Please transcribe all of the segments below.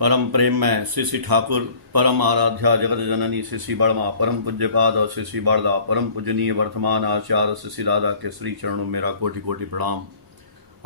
परम प्रेम में श्री श्री ठाकुर परम आराध्या जगत जननी श्री श्री बड़मा परम पूज्यपाद और श्री श्री बड़दा परम पूजनीय वर्तमान आचार्य श्री श्री दादा के श्री चरणों में मेरा कोटि कोटि प्रणाम।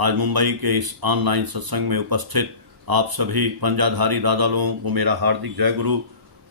आज मुंबई के इस ऑनलाइन सत्संग में उपस्थित आप सभी पंजाधारी दादा लोगों को मेरा हार्दिक जय गुरु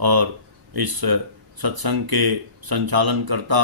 और इस सत्संग के संचालनकर्ता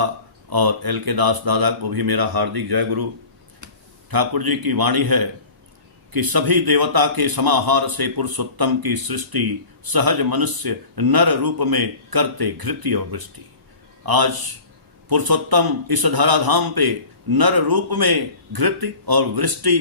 और एल के दास दादा को भी मेरा हार्दिक जय गुरु। ठाकुर जी की वाणी है कि सभी देवता के समाहार से पुरुषोत्तम की सृष्टि सहज मनुष्य नर रूप में करते घृति और वृष्टि। आज पुरुषोत्तम इस धराधाम पे नर रूप में घृति और वृष्टि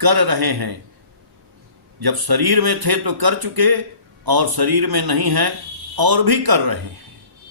कर रहे हैं। जब शरीर में थे तो कर चुके और शरीर में नहीं है और भी कर रहे हैं।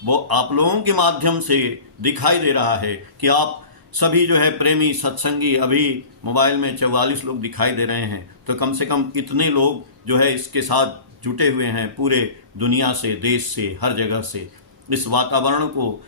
वो आप लोगों के माध्यम से दिखाई दे रहा है कि आप सभी जो है प्रेमी सत्संगी, अभी मोबाइल में 44 लोग दिखाई दे रहे हैं, तो कम से कम इतने लोग जो है इसके साथ जुटे हुए हैं पूरे दुनिया से, देश से, हर जगह से। इस वातावरण को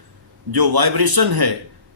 जो वाइब्रेशन है,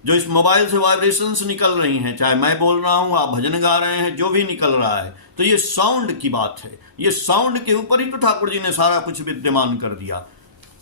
जो इस मोबाइल से वाइब्रेशंस निकल रही हैं, चाहे मैं बोल रहा हूँ, आप भजन गा रहे हैं, जो भी निकल रहा है, तो ये साउंड की बात है। ये साउंड के ऊपर ही तो ठाकुर जी ने सारा कुछ विद्यमान कर दिया।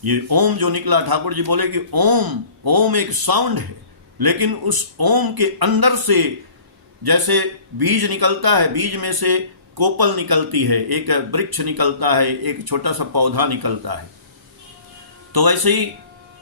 ये ओम जो निकला, ठाकुर जी बोले कि ओम एक साउंड है, लेकिन उस ओम के अंदर से जैसे बीज निकलता है, बीज में से कोपल निकलती है, एक वृक्ष निकलता है, एक छोटा सा पौधा निकलता है, तो वैसे ही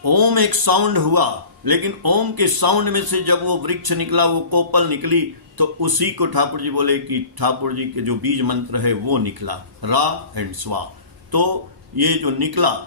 ओम एक साउंड हुआ। लेकिन ओम के साउंड में से जब वो वृक्ष निकला, वो कोपल निकली, तो उसी को ठाकुर जी बोले कि ठाकुर जी के जो बीज मंत्र है वो निकला, रा एंड स्वा। तो ये जो निकला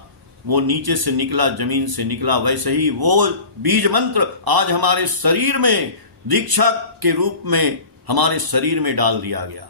वो नीचे से निकला, जमीन से निकला, वैसे ही वो बीज मंत्र आज हमारे शरीर में दीक्षा के रूप में हमारे शरीर में डाल दिया गया।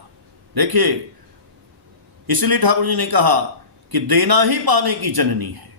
देखिए, इसलिए ठाकुर जी ने कहा कि देना ही पाने की जननी है।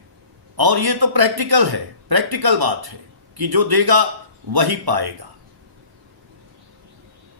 और ये तो प्रैक्टिकल है, प्रैक्टिकल बात है कि जो देगा वही पाएगा।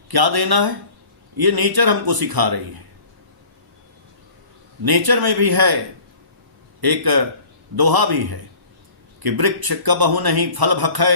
क्या देना है, ये नेचर हमको सिखा रही है। नेचर में भी है, एक दोहा भी है कि वृक्ष कबहु नहीं फल भखै,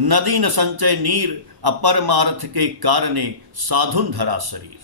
नदी न संचय नीर, अपरमार्थ के कारणे साधुन धरा शरीर।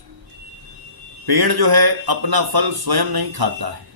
पेड़ जो है अपना फल स्वयं नहीं खाता है,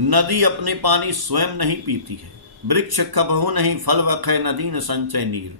नदी अपने पानी स्वयं नहीं पीती है। वृक्ष कबहु नहीं फल भखै, नदी न संचय नीर।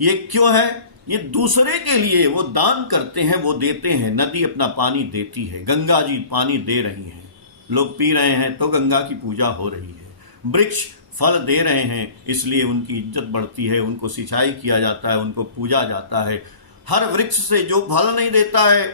ये क्यों है? ये दूसरे के लिए वो दान करते हैं, वो देते हैं। नदी अपना पानी देती है, गंगा जी पानी दे रही हैं, लोग पी रहे हैं तो गंगा की पूजा हो रही है। वृक्ष फल दे रहे हैं, इसलिए उनकी इज्जत बढ़ती है, उनको सिंचाई किया जाता है, उनको पूजा जाता है। हर वृक्ष से जो फल नहीं देता है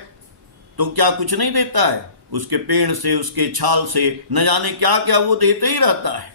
तो क्या कुछ नहीं देता है? उसके पेड़ से, उसके छाल से, न जाने क्या क्या वो देते ही रहता है।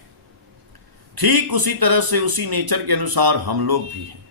ठीक उसी तरह से, उसी नेचर के अनुसार हम लोग भी हैं।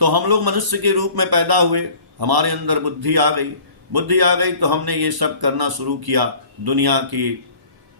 तो हम लोग मनुष्य के रूप में पैदा हुए, हमारे अंदर बुद्धि आ गई तो हमने ये सब करना शुरू किया। दुनिया की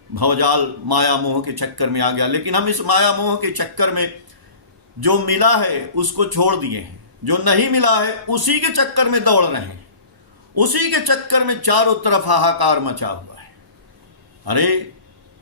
भवजाल माया मोह के चक्कर में आ गया। लेकिन हम इस माया मोह के चक्कर में जो मिला है उसको छोड़ दिए हैं, जो नहीं मिला है उसी के चक्कर में दौड़ रहे हैं, उसी के चक्कर में चारों तरफ हाहाकार मचा हुआ है। अरे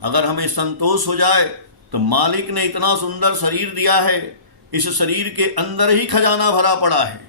अगर हमें संतोष हो जाए तो मालिक ने इतना सुंदर शरीर दिया है, इस शरीर के अंदर ही खजाना भरा पड़ा है,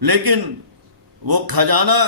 लेकिन वो खजाना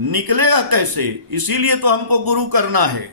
निकलेगा कैसे? इसीलिए तो हमको गुरु करना है।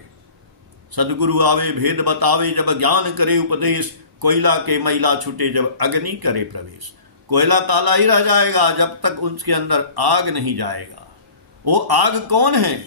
सदगुरु आवे भेद बतावे, जब ज्ञान करे उपदेश, कोयला के मैला छूटे जब अग्नि करे प्रवेश। कोयला काला ही रह जाएगा जब तक उसके अंदर आग नहीं जाएगा। वो आग कौन है?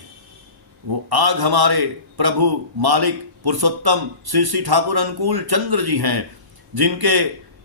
वो आग हमारे प्रभु मालिक पुरुषोत्तम श्री श्री ठाकुर अनुकूल चंद्र जी हैं, जिनके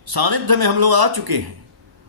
सानिध्य में हम लोग आ चुके हैं।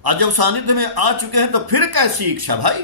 और जब सानिध्य में आ चुके हैं तो फिर कैसी इच्छा भाई?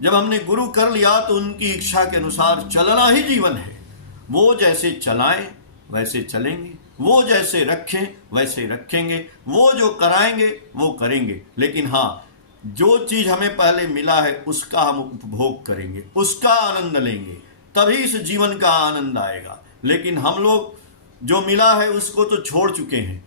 जब हमने गुरु कर लिया तो उनकी इच्छा के अनुसार चलना ही जीवन है। वो जैसे चलाएं वैसे चलेंगे, वो जैसे रखें वैसे रखेंगे, वो जो कराएंगे वो करेंगे। लेकिन हाँ, जो चीज हमें पहले मिला है उसका हम उपभोग करेंगे, उसका आनंद लेंगे, तभी इस जीवन का आनंद आएगा। लेकिन हम लोग जो मिला है उसको तो छोड़ चुके हैं,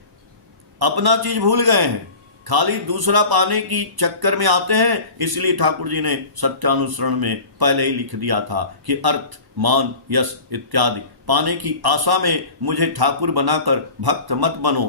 अपना चीज भूल गए हैं, खाली दूसरा पाने की चक्कर में आते हैं। इसलिए ठाकुर जी ने सत्यानुसरण में पहले ही लिख दिया था कि अर्थ, मान, यश इत्यादि पाने की आशा में मुझे ठाकुर बनाकर भक्त मत बनो।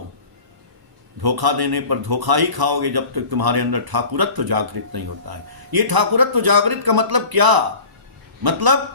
धोखा देने पर धोखा ही खाओगे जब तक तुम्हारे अंदर ठाकुरत्व जागृत नहीं होता है। ये ठाकुरत्व जागृत का मतलब क्या? मतलब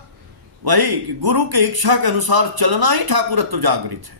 वही कि गुरु के इच्छा के अनुसार चलना ही ठाकुरत्व जागृत है।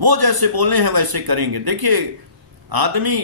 वो जैसे बोले हैं वैसे करेंगे। देखिए, आदमी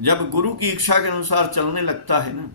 जब गुरु की इच्छा के अनुसार चलने लगता है ना,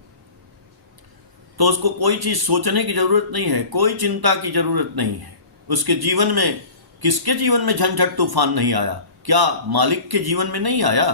तो उसको कोई चीज सोचने की जरूरत नहीं है, कोई चिंता की जरूरत नहीं है। उसके जीवन में, किसके जीवन में झंझट तूफान नहीं आया? क्या मालिक के जीवन में नहीं आया?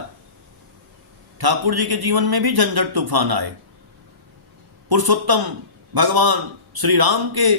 ठाकुर जी के जीवन में भी झंझट तूफान आए। पुरुषोत्तम भगवान श्री राम के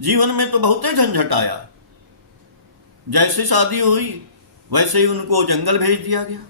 जीवन में तो बहुत झंझट आया। जैसे शादी हुई वैसे ही उनको जंगल भेज दिया गया।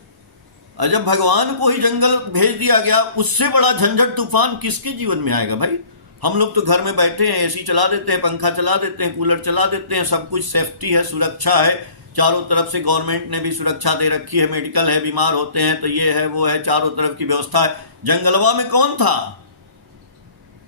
और जब भगवान को ही जंगल भेज दिया गया, उससे बड़ा झंझट तूफान किसके जीवन में आएगा भाई? हम लोग तो घर में बैठे हैं, एसी चला देते हैं, पंखा चला देते हैं, कूलर चला देते हैं, सब कुछ सेफ्टी है, सुरक्षा है, चारों तरफ से गवर्नमेंट ने भी सुरक्षा दे रखी है, मेडिकल है, बीमार होते हैं तो ये है वो है, चारों तरफ की व्यवस्था है। जंगलवा में कौन था?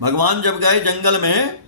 भगवान जब गए जंगल में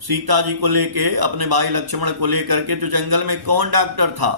सीता जी को लेके, अपने भाई लक्ष्मण को लेकर के, तो जंगल में कौन डॉक्टर था?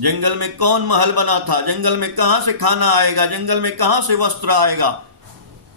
जंगल में कौन महल बना था? जंगल में कहां से खाना आएगा? जंगल में कहां से वस्त्र आएगा?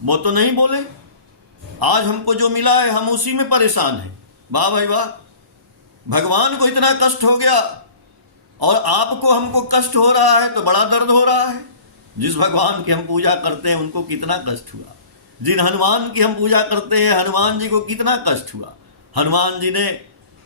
वो तो नहीं बोले। आज हमको जो मिला है हम उसी में परेशान हैं। वाह भाई वाह, भगवान को इतना कष्ट हो गया और आपको हमको कष्ट हो रहा है तो बड़ा दर्द हो रहा है। जिस भगवान की हम पूजा करते हैं उनको कितना कष्ट हुआ, जिन हनुमान की हम पूजा करते हैं हनुमान जी को कितना कष्ट हुआ। हनुमान जी ने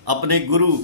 अपने गुरु,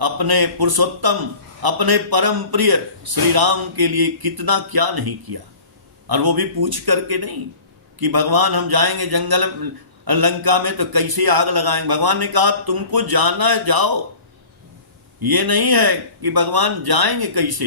अपने पुरुषोत्तम, अपने परम प्रिय श्री राम के लिए कितना क्या नहीं किया। और वो भी पूछ करके नहीं कि भगवान हम जाएंगे जंगल लंका में तो कैसे आग लगाएंगे। भगवान ने कहा तुमको जाना है जाओ। ये नहीं है कि भगवान जाएंगे कैसे,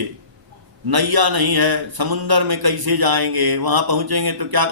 नैया नहीं है, समुंदर में कैसे जाएंगे, वहां पहुंचेंगे तो क्या।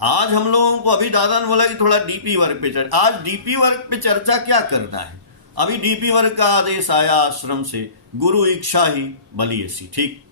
आज हम लोगों को, अभी दादा ने बोला कि थोड़ा डीपी वर्क पे चर्चा, आज डीपी वर्क पे चर्चा क्या करना है? अभी डीपी वर्क का आदेश आया आश्रम से, गुरु इच्छा ही बलियसी। ठीक,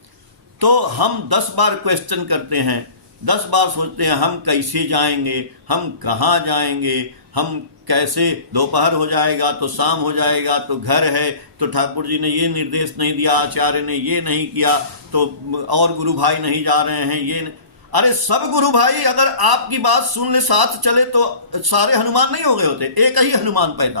तो हम 10 बार क्वेश्चन करते हैं, 10 बार सोचते हैं हम कैसे जाएंगे, हम कहाँ जाएंगे, हम कैसे, दोपहर हो जाएगा तो शाम हो जाएगा तो घर है, तो ठाकुर जी ने ये निर्देश नहीं दिया, आचार्य ने ये नहीं किया, तो और गुरु भाई नहीं जा रहे हैं, ये अरे सब गुरु भाई अगर आपकी बात सुन ले, साथ चले तो सारे हनुमान नहीं हो गए होते। एक ही हनुमान पैदा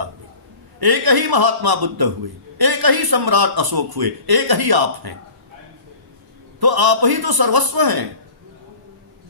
हुए, एक ही महात्मा बुद्ध हुए, एक ही सम्राट अशोक हुए, एक ही आप हैं। तो आप ही तो सर्वस्व हैं।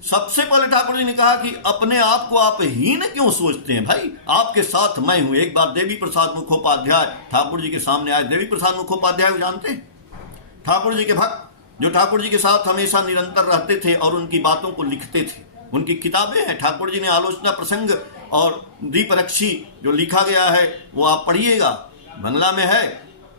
सबसे पहले ठाकुर जी ने कहा कि अपने आप को आप हीन क्यों सोचते हैं भाई, आपके साथ मैं हूं। एक बार देवी प्रसाद मुखोपाध्याय ठाकुर जी के सामने आए। देवी प्रसाद मुखोपाध्याय को जानते हैं? ठाकुर जी के भक्त, जो ठाकुर जी के साथ हमेशा निरंतर रहते थे और उनकी बातों को लिखते थे। उनकी किताबें हैं, ठाकुर जी ने आलोचना प्रसंग और दीपरक्षी जो लिखा गया है वो आप पढ़िएगा। बांग्ला में है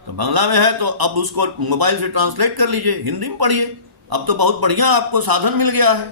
तो बांग्ला में है, तो अब उसको मोबाइल से ट्रांसलेट कर लीजिए, हिंदी में पढ़िए। अब तो बहुत बढ़िया आपको साधन मिल गया है,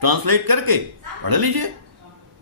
ट्रांसलेट करके पढ़ लीजिए।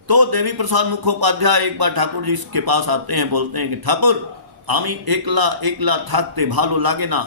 तो देवी प्रसाद मुखोपाध्याय एक बार ठाकुर जी के पास आते हैं, बोलते हैं कि ठाकुर आमी एकला एकला थाकते भालो लागे ना।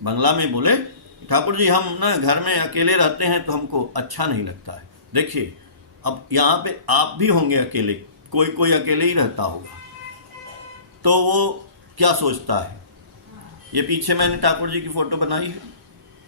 बांग्ला में बोले ठाकुर जी हम ना घर में अकेले रहते हैं तो हमको अच्छा नहीं लगता है। देखिए अब यहाँ पे आप भी होंगे अकेले, कोई अकेले ही रहता होगा, तो वो क्या सोचता है। ये पीछे मैंने ठाकुर जी की फोटो बनाई है,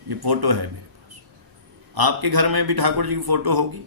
ये फोटो है मेरे पास। आपके घर में भी ठाकुर जी की फोटो होगी,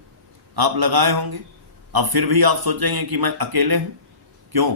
आप लगाए होंगे। अब फिर भी आप सोचेंगे कि मैं अकेले हूं। क्यों?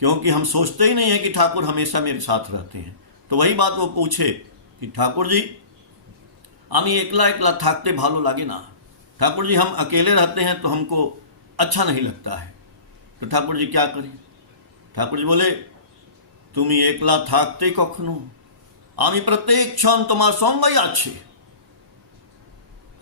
क्योंकि हम सोचते ही नहीं है कि ठाकुर हमेशा मेरे साथ रहते हैं। तो वही बात वो पूछे कि ठाकुर जी आमी एकला एकला थाकते भालो लागे ना। ठाकुर जी हम अकेले रहते हैं तो हमको अच्छा नहीं लगता है, तो ठाकुर जी क्या करें। ठाकुर जी बोले তুমি একলা থাকতে কখনো আমি প্রত্যেক क्षण তোমার সঙ্গই আছে,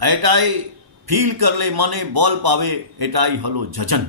এটাই ফিল করলে মনে বল পাবে, এটাই হলো যজন।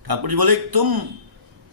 ठाकुर जी बोले तुम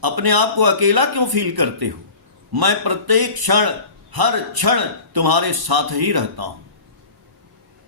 अपने आप को अकेला क्यों फील करते हो, मैं प्रत्येक क्षण हर क्षण तुम्हारे साथ ही रहता हूं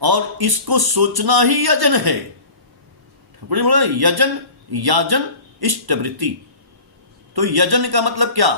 और इसको सोचना ही यजन है। ठाकुर जी बोले यजन याजन इष्टवृत्ति, तो यजन का मतलब क्या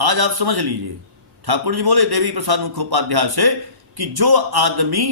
आज आप समझ लीजिए। ठाकुर जी बोले देवी प्रसाद मुखोपाध्याय से कि जो आदमी,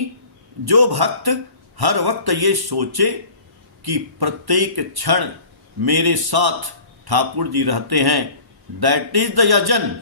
जो भक्त हर वक्त ये सोचे कि प्रत्येक क्षण मेरे साथ ठाकुर जी रहते हैं, दैट इज द यजन।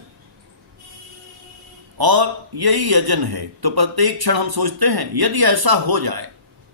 और यही यजन है। तो प्रत्येक क्षण हम सोचते हैं, यदि ऐसा हो जाए,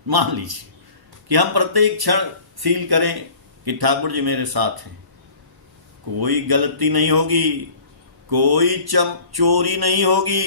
मान लीजिए कि हम प्रत्येक क्षण फील करें कि ठाकुर जी मेरे साथ हैं, कोई गलती नहीं होगी, कोई चोरी नहीं होगी,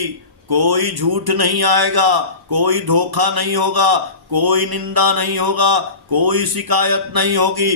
कोई झूठ नहीं आएगा, कोई धोखा नहीं होगा, कोई निंदा नहीं होगा, कोई शिकायत नहीं होगी,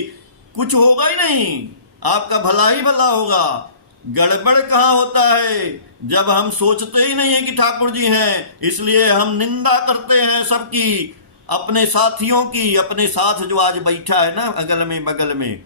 कुछ होगा ही नहीं, आपका भला ही भला होगा। गड़बड़ कहाँ होता है? जब हम सोचते ही नहीं है कि ठाकुर जी हैं, इसलिए हम निंदा करते हैं सबकी, अपने साथियों की, अपने साथ जो आज बैठा है ना अगल में बगल में,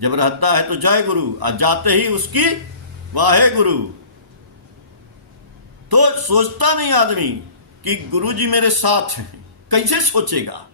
जब रहता है तो जय गुरु, आज जाते ही उसकी वाहे गुरु। तो सोचता नहीं आदमी कि गुरु जी मेरे साथ हैं, कैसे सोचेगा?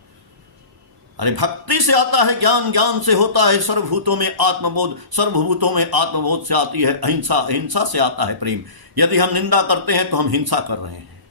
अरे भक्ति से आता है ज्ञान, ज्ञान से होता है सर्वभूतों में आत्मबोध, सर्वभूतों में आत्मबोध से आती है अहिंसा, अहिंसा से आता है प्रेम। यदि हम निंदा करते हैं तो हम हिंसा कर रहे हैं।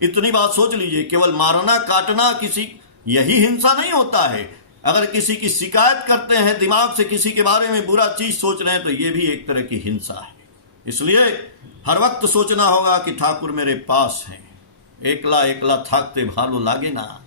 इतनी बात सोच लीजिए, केवल मारना काटना किसी, यही हिंसा नहीं होता है। अगर किसी की शिकायत करते हैं, दिमाग से किसी के बारे में बुरा चीज सोच रहे हैं, तो ये भी एक तरह की हिंसा है। इसलिए हर वक्त सोचना होगा कि ठाकुर मेरे पास हैं, एकला एकला थाकते भालो लागे ना।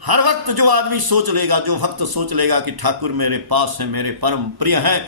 हर वक्त जो आदमी सोच लेगा, जो भक्त सोच लेगा कि ठाकुर मेरे पास है, मेरे परम प्रिय है,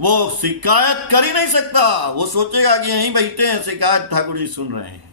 वो शिकायत कर ही नहीं सकता। वो सोचेगा कि यहीं बैठे हैं, शिकायत ठाकुर जी सुन रहे हैं।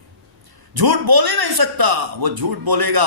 झूठ बोल ही नहीं सकता, वो झूठ बोलेगा,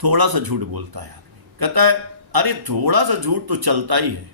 थोड़ा सा झूठ बोलता है आदमी, कहता है अरे थोड़ा सा झूठ तो चलता ही है।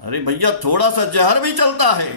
अरे भैया थोड़ा सा जहर भी चलता है।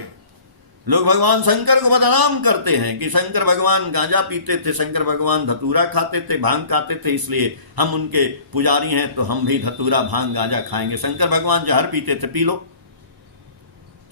लोग भगवान शंकर को बदनाम करते हैं कि शंकर भगवान गांजा पीते थे, शंकर भगवान धतूरा खाते थे, भांग खाते थे, इसलिए हम उनके पुजारी हैं तो हम भी धतूरा भांग गांजा खाएंगे। शंकर भगवान जहर पीते थे, पी लो।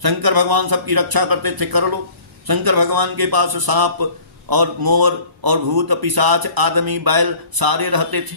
शंकर भगवान सबकी रक्षा करते थे, कर लो। शंकर भगवान के पास सांप और मोर और भूत पिशाच आदमी बैल सारे रहते थे,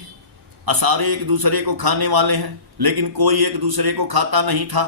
और सारे एक दूसरे को खाने वाले हैं, लेकिन कोई एक दूसरे को खाता नहीं था,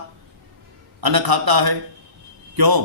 न खाता है। क्यों?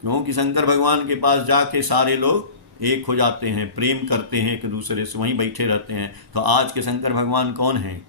क्योंकि शंकर भगवान के पास जाके सारे लोग एक हो जाते हैं, प्रेम करते हैं एक दूसरे से, वहीं बैठे रहते हैं। तो आज के शंकर भगवान कौन हैं?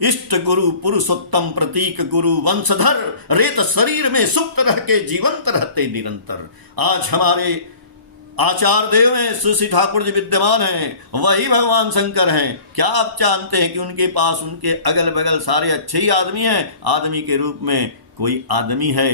इष्ट गुरु, पुरुषोत्तम, प्रतीक गुरु, वंशधर, रेत शरीर में सुप्त रह के जीवंत रहते निरंतर। आज हमारे आचार्य देव में श्री ठाकुर जी विद्यमान हैं, वही भगवान शंकर हैं। क्या आप जानते हैं कि उनके पास उनके अगल बगल सारे अच्छे ही आदमी हैं? आदमी के रूप में कोई आदमी है,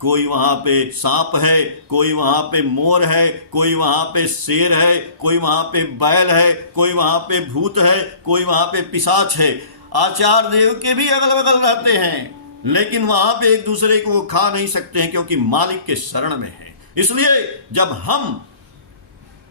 कोई वहां पे सांप है, कोई वहां पे मोर है, कोई वहां पे शेर है, कोई वहां पे बैल है, कोई वहां पे भूत है, कोई वहां पे पिशाच है। आचार्य देव के भी अगल बगल रहते हैं, लेकिन वहां पे एक दूसरे को खा नहीं सकते हैं, क्योंकि मालिक के शरण में है। इसलिए जब हम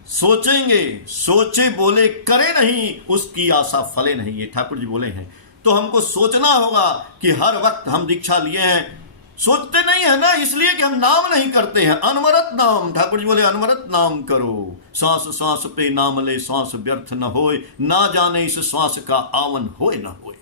सोचेंगे, सोचे बोले करे नहीं, उसकी आशा फले नहीं, ये ठाकुर जी बोले हैं। तो हमको सोचना होगा कि हर वक्त हम दीक्षा लिए हैं, सोचते नहीं है ना, इसलिए कि हम नाम नहीं करते हैं। अनवरत नाम, ठाकुर जी बोले अनवरत नाम करो, सांस सांस पे नाम ले, सांस व्यर्थ न होए, ना जाने इस श्वास का आवन होए न होए।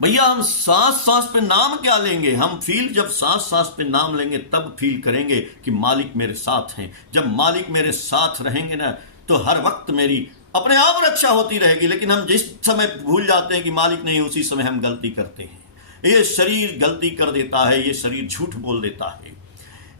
भैया हम सांस सांस पे नाम क्या लेंगे? हम फील जब सांस सांस पे नाम लेंगे तब फील करेंगे कि मालिक मेरे साथ हैं। जब मालिक मेरे साथ रहेंगे ना, तो हर वक्त मेरी अपने आप रक्षा होती रहेगी। लेकिन हम जिस समय भूल जाते हैं कि मालिक नहीं, उसी समय हम गलती करते हैं। ये शरीर गलती कर देता है, ये शरीर झूठ बोल देता है।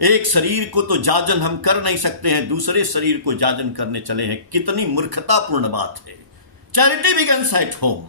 एक शरीर को तो जाजन हम कर नहीं सकते हैं, दूसरे शरीर को जाजन करने चले हैं। कितनी मूर्खतापूर्ण बात है। Charity begins at home.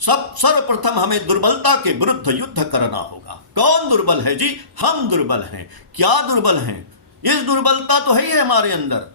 सब सर्वप्रथम हमें दुर्बलता के विरुद्ध युद्ध करना होगा। कौन दुर्बल है जी? हम दुर्बल हैं। क्या दुर्बल हैं? इस दुर्बलता तो है ही हमारे अंदर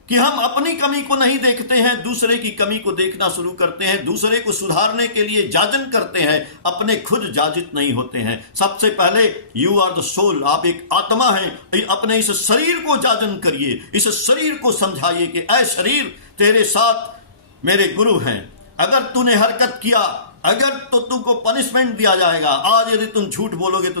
कि हम अपनी कमी को नहीं देखते हैं, दूसरे की कमी को देखना शुरू करते हैं, दूसरे को सुधारने के लिए जाजन करते हैं, अपने खुद जाजित नहीं होते हैं। सबसे पहले यू आर द सोल, आप एक आत्मा हैं। अपने इस शरीर को जाजन करिए, इस शरीर को समझाइए कि ऐ शरीर, तेरे साथ मेरे गुरु हैं। अगर तूने हरकत किया, अगर तो तुमको पनिशमेंट दिया जाएगा। आज यदि तुम झूठ बोलोगे तो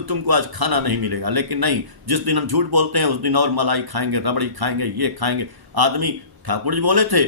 तुमको आज खाना नहीं मिलेगा, लेकिन नहीं, जिस दिन हम झूठ बोलते हैं उस दिन और मलाई खाएंगे, रबड़ी खाएंगे, ये खाएंगे। आदमी, ठाकुर जी बोले थे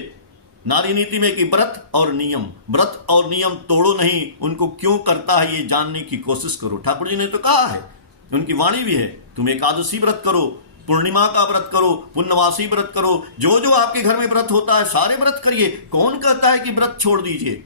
नारी नीति में कि व्रत और नियम, व्रत और नियम तोड़ो नहीं, उनको क्यों करता है ये जानने की कोशिश करो। ठाकुर जी ने तो कहा है, उनकी वाणी भी है, तुम एकादशी व्रत करो, पूर्णिमा का व्रत करो, पुण्यवासी व्रत करो, जो जो आपके घर में व्रत होता है सारे व्रत करिए। कौन कहता है कि व्रत छोड़ दीजिए?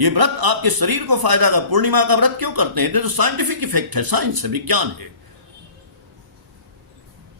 ये व्रत आपके शरीर को फायदा का। पूर्णिमा का व्रत क्यों करते हैं? तो साइंटिफिक इफेक्ट है, साइंस है, विज्ञान है।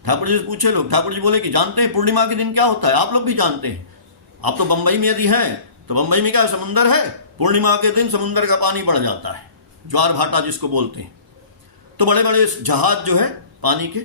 ठाकुर जी से पूछे लोग, ठाकुर जी बोले कि जानते हैं पूर्णिमा के दिन क्या होता है? आप लोग भी जानते हैं। आप तो बंबई में यदि हैं तो बंबई में क्या समुंदर है? पूर्णिमा के दिन समुंदर का पानी बढ़ जाता है, ज्वार भाटा जिसको बोलते हैं। तो बड़े बड़े जहाज जो है पानी के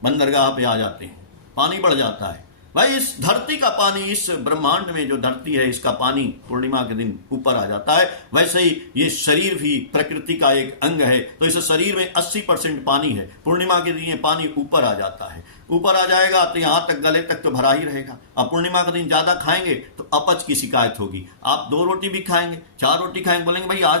बंदरगाह पे आ जाते हैं, पानी बढ़ जाता है। भाई इस धरती का पानी, इस ब्रह्मांड में जो धरती है इसका पानी पूर्णिमा के दिन ऊपर आ जाता है। वैसे ही ये शरीर भी प्रकृति का एक अंग है, तो इस शरीर में 80% पानी है। पूर्णिमा के दिन ये पानी ऊपर आ जाता है, ऊपर आ जाएगा तो यहाँ तक गले तक तो भरा ही रहेगा। अब पूर्णिमा के दिन ज्यादा खाएंगे तो अपच की शिकायत होगी। आप 2 रोटी भी खाएंगे, 4 रोटी खाएंगे, बोलेंगे भाई आज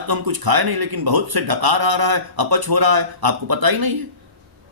तो हम कुछ खाए नहीं लेकिन बहुत से डकार आ रहा है, अपच हो रहा है। आपको पता ही नहीं है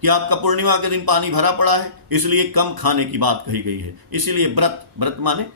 कि आपका पूर्णिमा के दिन पानी भरा पड़ा है, इसलिए कम खाने की बात कही गई है। इसीलिए व्रत माने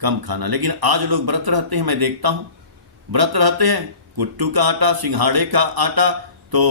कम खाना। लेकिन आज लोग व्रत रहते हैं, मैं देखता हूं व्रत रहते हैं, कुट्टू का आटा, सिंघाड़े का आटा, तो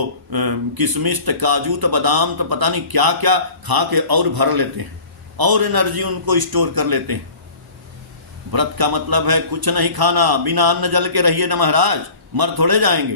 किशमिश, तो काजू, तो बादाम, तो पता नहीं क्या क्या खा के और भर लेते हैं और एनर्जी उनको स्टोर कर लेते हैं। व्रत का मतलब है कुछ नहीं खाना, बिना अन्न जल के रहिए ना महाराज, मर थोड़े जाएंगे।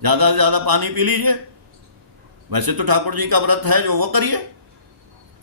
ज्यादा से ज्यादा पानी पी लीजिए। वैसे तो ठाकुर जी का व्रत है जो वो करिए,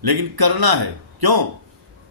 लेकिन करना है क्यों?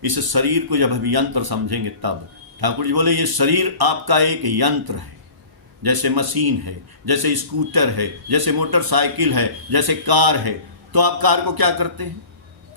इस शरीर को जब हम यंत्र समझेंगे तब। ठाकुर जी बोले ये शरीर आपका एक यंत्र है, जैसे मशीन है, जैसे स्कूटर है, जैसे मोटरसाइकिल है, जैसे कार है। तो आप कार को क्या करते हैं?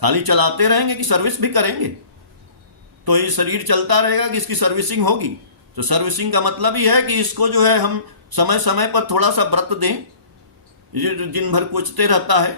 खाली चलाते रहेंगे कि सर्विस भी करेंगे? तो ये शरीर चलता रहेगा कि इसकी सर्विसिंग होगी? तो सर्विसिंग का मतलब ही है कि इसको जो है हम समय समय पर थोड़ा सा व्रत दें। ये दिन भर कोचते रहता है,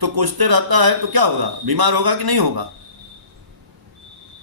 तो कोचते रहता है तो क्या होगा? बीमार होगा कि नहीं होगा?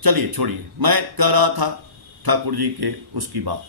चलिए छोड़िए, मैं कह रहा था ठाकुर जी के उसकी बात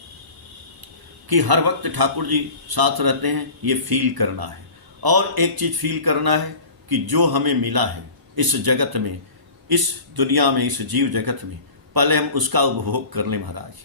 कि हर वक्त ठाकुर जी साथ रहते हैं, ये फील करना है। और एक चीज फील करना है कि जो हमें मिला है इस जगत में, इस दुनिया में, इस जीव जगत में, पहले हम उसका उपभोग कर लें महाराज।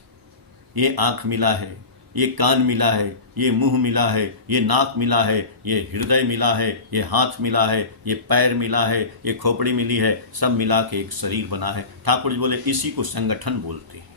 ये आंख मिला है, ये कान मिला है, ये मुंह मिला है, ये नाक मिला है, ये हृदय मिला है, ये हाथ मिला है, ये पैर मिला है, ये खोपड़ी मिली है, सब मिला के एक शरीर बना है। ठाकुर जी बोले इसी को संगठन बोलते हैं।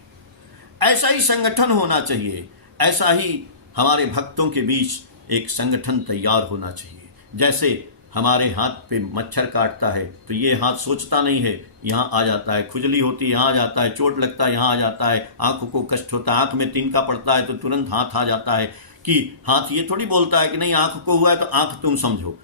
ऐसा ही संगठन होना चाहिए, ऐसा ही हमारे भक्तों के बीच एक संगठन तैयार होना चाहिए। जैसे हमारे हाथ पे मच्छर काटता है तो ये हाथ सोचता नहीं है, यहाँ आ जाता है, खुजली होती है यहाँ आ जाता है, चोट लगता है यहाँ आ जाता है, आंखों को कष्ट होता है, आंख में तिनका पड़ता है तो तुरंत हाथ आ जाता है। कि हाथ ये थोड़ी बोलता है कि नहीं आंख को हुआ है तो आंख तुम समझो।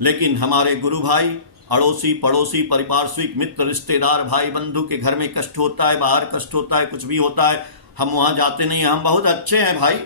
लेकिन हमारे गुरु भाई, अड़ोसी पड़ोसी, परिपार्श्विक मित्र, रिश्तेदार, भाई बंधु के घर में कष्ट होता है, बाहर कष्ट होता है, कुछ भी होता है, हम वहाँ जाते नहीं हैं। हम बहुत अच्छे हैं भाई,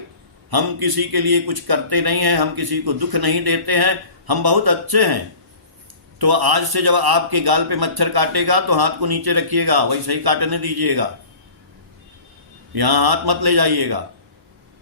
हम किसी के लिए कुछ करते नहीं हैं, हम किसी को दुख नहीं देते हैं, हम बहुत अच्छे हैं। तो आज से जब आपके गाल पे मच्छर काटेगा तो हाथ को नीचे रखिएगा, वैसे ही काटने दीजिएगा, यहां हाथ मत ले जाइएगा,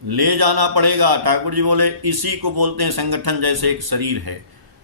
ले जाना पड़ेगा। ठाकुर जी बोले इसी को बोलते हैं संगठन। जैसे एक शरीर है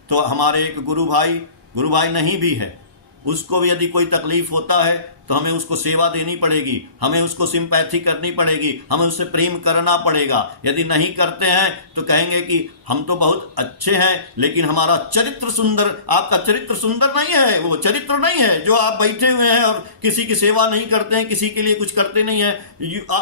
तो हमारे एक गुरु भाई नहीं भी है, उसको भी यदि कोई तकलीफ होता है तो हमें उसको सेवा देनी पड़ेगी, हमें उसको सिंपैथी करनी पड़ेगी, हमें उससे प्रेम करना पड़ेगा। यदि नहीं करते हैं तो कहेंगे कि हम तो बहुत अच्छे हैं लेकिन हमारा चरित्र सुंदर। आपका चरित्र सुंदर नहीं है, वो चरित्र नहीं है। जो आप बैठे हुए हैं और किसी की सेवा नहीं करते हैं, किसी के लिए कुछ करते नहीं है,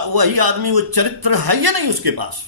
वही आदमी वो चरित्र है या नहीं उसके पास।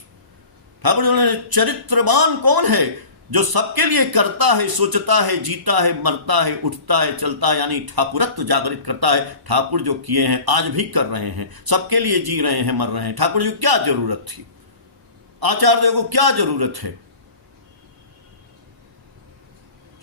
ठाकुर जी चरित्रवान कौन है? जो सबके लिए करता है, सोचता है, जीता है, मरता है, उठता है, चलता है, यानी ठाकुरत्व जागृत करता है। ठाकुर जो किए हैं आज भी कर रहे हैं, सबके लिए जी रहे हैं, मर रहे हैं। ठाकुर जी को क्या जरूरत थी? आचार्य को क्या जरूरत है?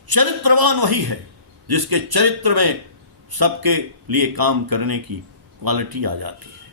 चरित्रवान वही है जिसके चरित्र में सबके लिए काम करने की क्वालिटी आ जाती है।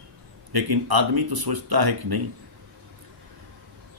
लेकिन आदमी तो सोचता है कि नहीं,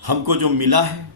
हमको जो मिला है,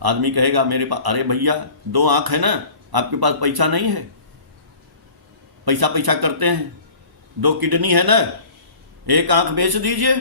आदमी कहेगा मेरे पास, अरे भैया 2 आंख है ना, आपके पास पैसा नहीं है? पैसा करते हैं, 2 किडनी है ना, 1 आंख बेच दीजिए,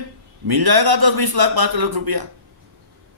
मिल जाएगा 10-20 लाख 5 लाख रुपया,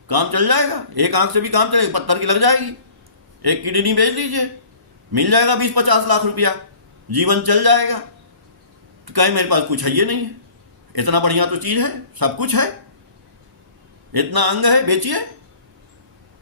काम चल जाएगा। 1 आंख से भी काम चलेगा, पत्थर की लग जाएगी। 1 किडनी बेच दीजिए, मिल जाएगा 20-50 लाख रुपया, जीवन चल जाएगा। तो कहे मेरे पास कुछ है ये नहीं है। इतना बढ़िया तो चीज है, सब कुछ है, इतना अंग है, बेचिए।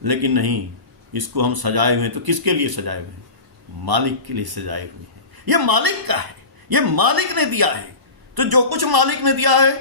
लेकिन नहीं, इसको हम सजाए हुए हैं। तो किसके लिए सजाए हुए हैं? मालिक के लिए सजाए हुए हैं। ये मालिक का है, ये मालिक ने दिया है। तो जो कुछ मालिक ने दिया है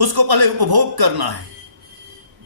उसको पहले उपभोग करना है।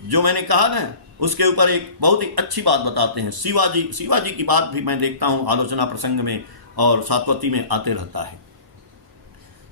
जो मैंने कहा ना, उसके ऊपर एक बहुत ही अच्छी बात बताते हैं शिवाजी की बात भी मैं देखता हूं आलोचना प्रसंग में और सात्वती में आते रहता है।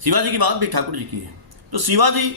शिवाजी की बात भी ठाकुर जी की है। तो शिवाजी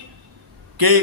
के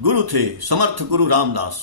गुरु थे समर्थ गुरु रामदास।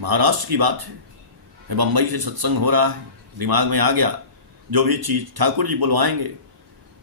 महाराष्ट्र की बात है, बम्बई से सत्संग हो रहा है, दिमाग में आ गया जो भी चीज ठाकुर जी बुलवाएंगे।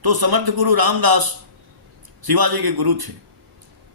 तो समर्थ गुरु रामदास शिवाजी के गुरु थे।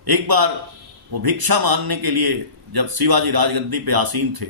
एक बार वो भिक्षा मांगने के लिए जब शिवाजी राजगद्दी पे आसीन थे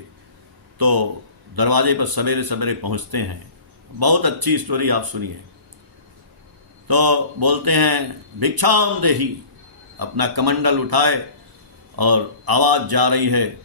तो दरवाजे पर सवेरे सवेरे पहुंचते हैं। बहुत अच्छी स्टोरी आप सुनिए। तो बोलते हैं भिक्षाम देही, अपना कमंडल उठाए और आवाज जा रही है।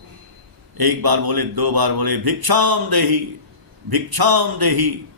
एक बार बोले, दो बार बोले, भिक्षाम देही, भिक्षाम देही।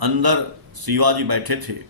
अंदर शिवाजी बैठे थे,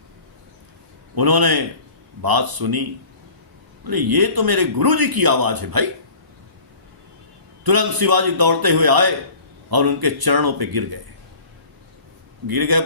उन्होंने बात सुनी, बोले ये तो मेरे गुरुजी की आवाज है भाई। तुरंत शिवाजी दौड़ते हुए आए और उनके चरणों पे गिर गए।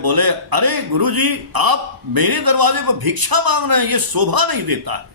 बोले, अरे गुरुजी, आप मेरे दरवाजे पर भिक्षा मांग रहे हैं, ये शोभा नहीं देता है।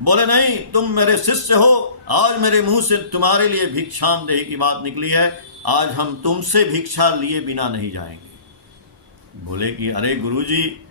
बोले, नहीं, तुम मेरे शिष्य हो, आज मेरे मुंह से तुम्हारे लिए भिक्षाम देही की बात निकली है, आज हम तुमसे भिक्षा लिए बिना नहीं जाएंगे। बोले कि अरे गुरुजी,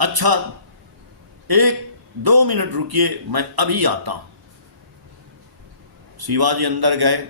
अच्छा 1-2 मिनट रुकिए, मैं अभी आता हूं। शिवाजी अंदर गए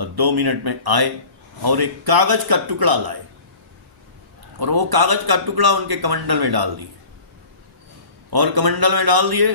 और 2 मिनट में आए और एक कागज का टुकड़ा लाए और वो कागज का टुकड़ा उनके कमंडल में डाल दिए। और कमंडल में डाल दिए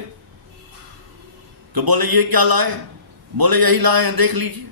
तो बोले ये क्या लाए? बोले यही लाए हैं, देख लीजिए।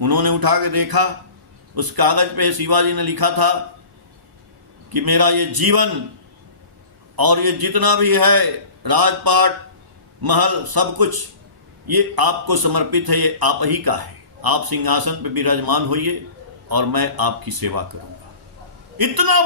उन्होंने उठा के देखा, उस कागज पे शिवाजी ने लिखा था कि मेरा ये जीवन और ये जितना भी है राजपाट महल सब कुछ ये आपको समर्पित है, ये आप ही का है। आप सिंहासन पे विराजमान होइए और मैं आपकी सेवा करूंगा। इतना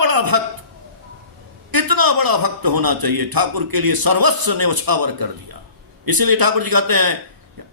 बड़ा भक्त होना चाहिए, ठाकुर के लिए सर्वस्व न्यौछावर कर दिया। इसीलिए ठाकुर जी कहते हैं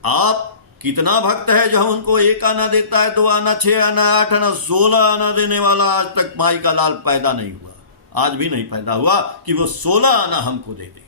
आप कितना भक्त है जो उनको 1 आना देता है, 2 आना, 6 आना, 8 आना, 16 आना देने वाला आज तक माई का लाल पैदा नहीं हुआ, आज भी नहीं पैदा हुआ कि वो 16 आना हमको दे दे।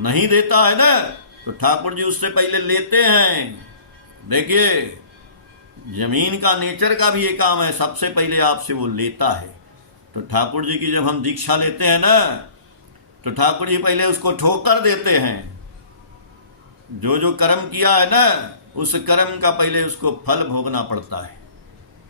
नहीं देता है ना, तो ठाकुर जी उससे पहले लेते हैं। देखिए, जमीन का नेचर का भी ये काम है, सबसे पहले आपसे वो लेता है। तो ठाकुर जी की जब हम दीक्षा लेते हैं ना, तो ठाकुर जी पहले उसको ठोकर देते हैं। जो कर्म किया है ना, उस कर्म का पहले उसको फल भोगना पड़ता है।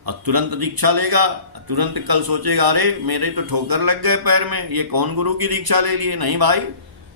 और तुरंत दीक्षा लेगा, तुरंत कल सोचेगा अरे मेरे तो ठोकर लग गए पैर में, ये कौन गुरु की दीक्षा ले लिए। नहीं भाई,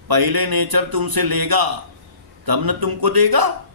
पहले नेचर तुमसे लेगा तब न तुमको देगा।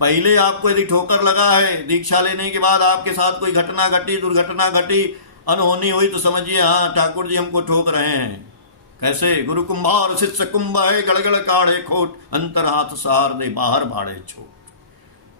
पहले आपको यदि ठोकर लगा है, दीक्षा लेने के बाद आपके साथ कोई घटना घटी, दुर्घटना घटी, अनहोनी हुई, तो समझिए हाँ ठाकुर जी हमको ठोक रहे हैं। कैसे? गुरु कुंभार शिष्य कुंभ है, गड़गड़ काढ़े खोट, अंतर हाथ सहार दे, बाहर बाड़े छोट।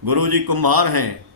गुरु जी कुम्हार हैं,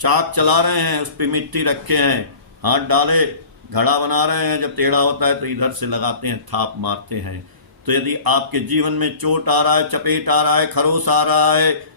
चाक चला रहे हैं, उस पर मिट्टी रखे हैं, हाथ डाले घड़ा बना रहे हैं। जब टेढ़ा होता है तो इधर से लगाते हैं, थाप मारते हैं। तो यदि आपके जीवन में चोट आ रहा है, चपेट आ रहा है, खरोस आ रहा है,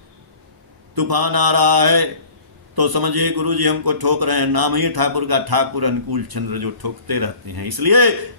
तूफान आ रहा है, तो समझिए गुरु जी हमको ठोक रहे हैं। नाम ही ठाकुर का, ठाकुर अनुकूल चंद्र, जो ठोकते रहते हैं। इसलिए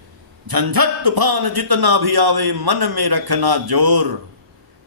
झंझट तूफान जितना भी आवे, मन में रखना जोर।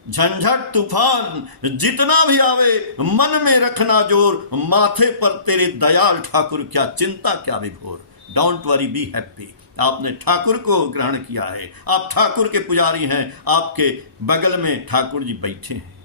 झंझट तूफान जितना भी आवे, मन में रखना जोर। माथे पर तेरे दयाल ठाकुर, क्या चिंता क्या विभोर। Don't worry, be happy. आपने ठाकुर को ग्रहण किया है, आप ठाकुर के पुजारी हैं। आपके बगल में ठाकुर जी बैठे हैं,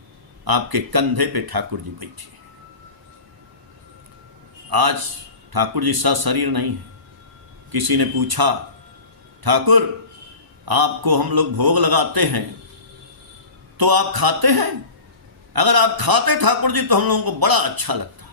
आपके कंधे पे ठाकुर जी बैठे हैं। आज ठाकुर जी सशरीर नहीं है। किसी ने पूछा, ठाकुर आपको हम लोग भोग लगाते हैं तो आप खाते हैं? अगर आप खाते ठाकुर जी तो हम लोगों को बड़ा अच्छा लगता।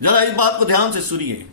जरा इस बात को ध्यान से सुनिए।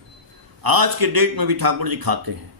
आज के डेट में भी ठाकुर जी खाते हैं।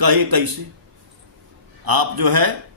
कहीं कैसे? आप जो है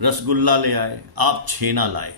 रसगुल्ला ले आए, आप छेना लाए,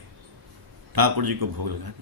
ठाकुर जी को भोग लगा दिया।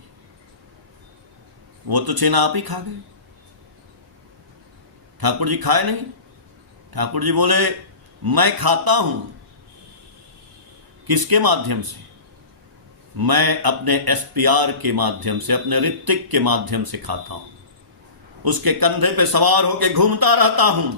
वो तो छेना आप ही खा गए, ठाकुर जी खाए नहीं। ठाकुर जी बोले मैं खाता हूं। किसके माध्यम से? मैं अपने एसपीआर के माध्यम से, अपने ऋतिक के माध्यम से खाता हूं। उसके कंधे पे सवार होके घूमता रहता हूं।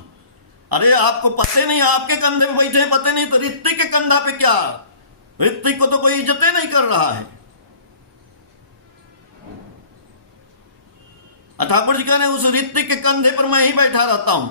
अरे आपको पते नहीं, आपके कंधे पे बैठे पते नहीं, तो ऋतिक के कंधा पे क्या? ऋतिक को तो कोई इज्जतें नहीं कर रहा है। ठाकुर जी कह रहे हैं उस ऋतिक के कंधे पर मैं ही बैठा रहता हूं।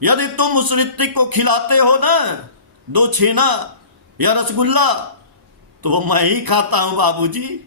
यदि तुम उस ऋतिक को खिलाते हो ना 2 छेना या रसगुल्ला तो वो मैं ही खाता हूं बाबूजी।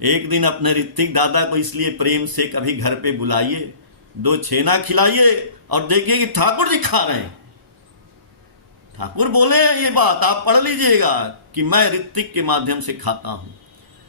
एक दिन अपने ऋतिक दादा को इसलिए प्रेम से कभी घर पे बुलाइए, 2 छेना खिलाइए और देखिए कि ठाकुर जी खा रहे हैं। ठाकुर बोले हैं ये बात, आप पढ़ लीजिएगा कि मैं ऋतिक के माध्यम से खाता हूं।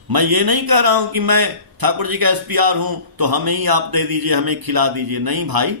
मैं ये नहीं कह रहा हूं कि मैं ठाकुर जी का एसपीआर हूं तो हमें ही आप दे दीजिए, हमें खिला दीजिए। नहीं भाई,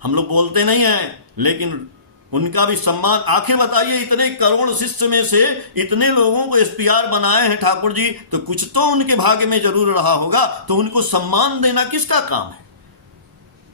हम लोग बोलते नहीं हैं, लेकिन उनका भी सम्मान। आखिर बताइए, इतने करोड़ शिष्य में से इतने लोगों को एसपीआर बनाए हैं ठाकुर जी, तो कुछ तो उनके भाग्य में जरूर रहा होगा। तो उनको सम्मान देना किसका काम है?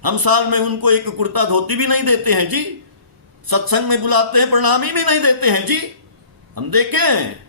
हम साल में उनको एक कुर्ता धोती भी नहीं देते हैं जी, सत्संग में बुलाते हैं प्रणामी भी नहीं देते हैं जी। हम देखे हैं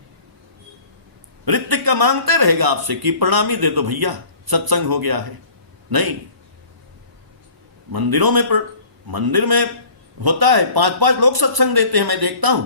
ऋतिक का मांगते रहेगा आपसे कि प्रणामी दे दो भैया, सत्संग हो गया है। नहीं, मंदिर में होता है 5-5 लोग सत्संग देते हैं, मैं देखता हूं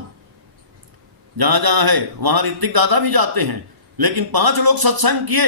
जहां जहां है वहां ऋतिक दादा भी जाते हैं, लेकिन 5 लोग सत्संग किए,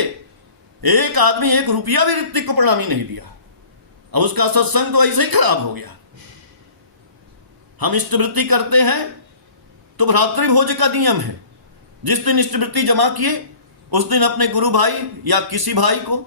एक आदमी 1 रुपया भी ऋतिक को प्रणामी नहीं दिया, अब उसका सत्संग तो ऐसे ही खराब हो गया। हम इष्टवृत्ति करते हैं तो भ्रातृभोज का नियम है, जिस दिन इष्टवृत्ति जमा किए उस दिन अपने गुरु भाई या किसी भाई को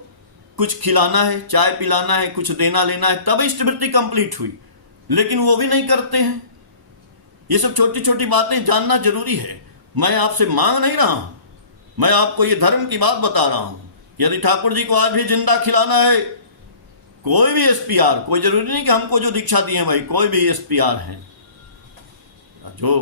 कुछ खिलाना है, चाय पिलाना है, कुछ देना लेना है, तब इष्टवृत्ति कंप्लीट हुई। लेकिन वो भी नहीं करते हैं। ये सब छोटी छोटी बातें जानना जरूरी है। मैं आपसे मांग नहीं रहा हूं, मैं आपको ये धर्म की बात बता रहा हूं। यदि ठाकुर जी को आज भी जिंदा खिलाना है, कोई भी एसपीआर, कोई जरूरी नहीं कि हमको जो दीक्षा दी है भाई, कोई भी एसपीआर हैं, जो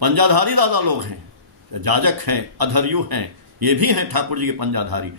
पंजाधारी दादा लोग हैं, जाजक हैं, अधर्यु हैं, ये भी हैं ठाकुर जी के पंजाधारी,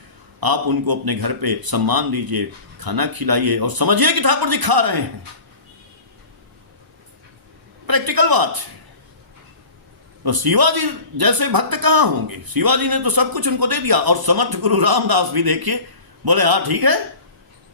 आप उनको अपने घर पे सम्मान दीजिए, खाना खिलाइए और समझिए कि ठाकुर जी खा रहे हैं। प्रैक्टिकल बात है। तो शिवाजी जैसे भक्त कहां होंगे? शिवाजी ने तो सब कुछ उनको दे दिया। और समर्थ गुरु रामदास भी देखिए, बोले हाँ ठीक है,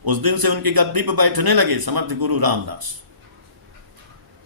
उस दिन से उनकी गद्दी पर बैठने लगे समर्थ गुरु रामदास।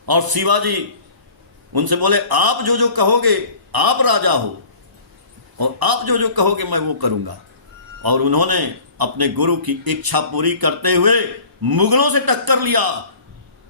और शिवाजी उनसे बोले आप जो जो कहोगे, आप राजा हो और आप जो जो कहोगे मैं वो करूंगा। और उन्होंने अपने गुरु की इच्छा पूरी करते हुए मुगलों से टक्कर लिया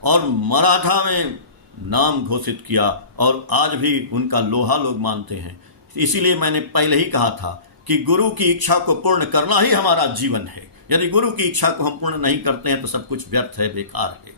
और मराठा में नाम घोषित किया, और आज भी उनका लोहा लोग मानते हैं। इसीलिए मैंने पहले ही कहा था कि गुरु की इच्छा को पूर्ण करना ही हमारा जीवन है। यदि गुरु की इच्छा को हम पूर्ण नहीं करते हैं तो सब कुछ व्यर्थ है, बेकार है।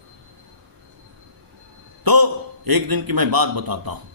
तो एक दिन की मैं बात बताता हूं।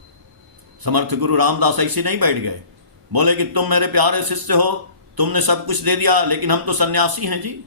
समर्थ गुरु रामदास ऐसे नहीं बैठ गए, बोले कि तुम मेरे प्यारे शिष्य हो, तुमने सब कुछ दे दिया, लेकिन हम तो सन्यासी हैं जी।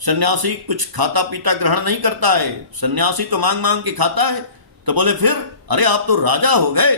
सन्यासी कुछ खाता पीता ग्रहण नहीं करता है, सन्यासी तो मांग मांग के खाता है। तो बोले फिर, अरे आप तो राजा हो गए,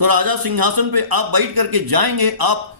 तो राजा सिंहासन पे आप बैठ करके जाएंगे, आप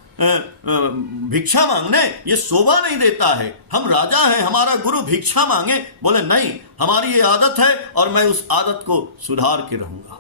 भिक्षा मांगने, ये शोभा नहीं देता है। हम राजा हैं, हमारा गुरु भिक्षा मांगे। बोले नहीं, हमारी ये आदत है और मैं उस आदत को सुधार के रहूंगा,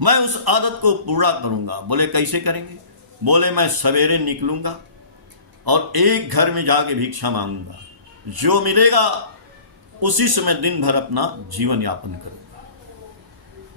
मैं उस आदत को पूरा करूंगा। बोले कैसे करेंगे? बोले मैं सवेरे निकलूंगा और एक घर में जाके भिक्षा मांगूंगा, जो मिलेगा उसी से मैं दिन भर अपना जीवन यापन करूंगा,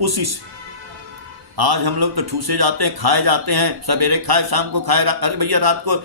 उसी से। आज हम लोग तो ठूसे जाते हैं, खाए जाते हैं, सवेरे खाए शाम को खाए। अरे भैया रात को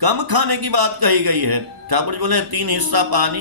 कम खाने की बात कही गई है। ठाकुर जी बोले 3 हिस्सा पानी,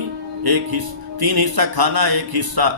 3 हिस्सा खाना, 1 हिस्सा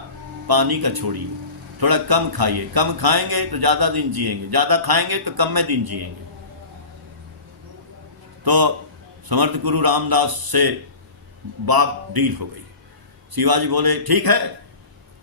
पानी का छोड़िए। थोड़ा कम खाइए, कम खाएंगे तो ज्यादा दिन जिएंगे, ज्यादा खाएंगे तो कम में दिन जिएंगे। तो समर्थ गुरु रामदास से बात डील हो गई। शिवाजी बोले ठीक है,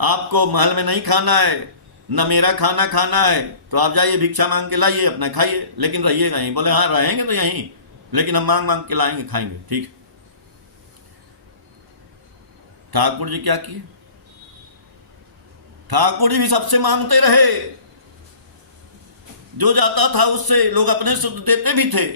आपको महल में नहीं खाना है, न मेरा खाना खाना है, तो आप जाइए भिक्षा मांग के लाइए, अपना खाइए, लेकिन रहिएगा यहीं। बोले हाँ रहेंगे तो यहीं, लेकिन हम मांग मांग के लाएंगे, खाएंगे। ठीक। ठाकुर जी क्या किए? ठाकुर जी भी सबसे मांगते रहे, जो जाता था उससे लोग अपने से देते भी थे,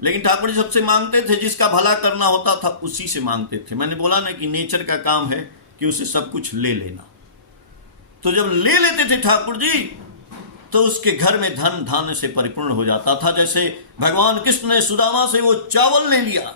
लेकिन ठाकुर जी सबसे मांगते थे, जिसका भला करना होता था उसी से मांगते थे। मैंने बोला ना कि नेचर का काम है कि उसे सब कुछ ले लेना। तो जब ले लेते थे ठाकुर जी, तो उसके घर में धन धान्य से परिपूर्ण हो जाता था। जैसे भगवान कृष्ण ने सुदामा से वो चावल ले लिया,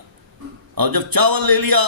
और जब चावल ले लिया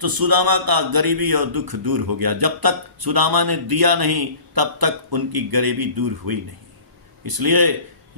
तो सुदामा का गरीबी और दुख दूर हो गया। जब तक सुदामा ने दिया नहीं, तब तक उनकी गरीबी दूर हुई नहीं। इसलिए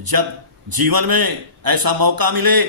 जब जीवन में ऐसा मौका मिले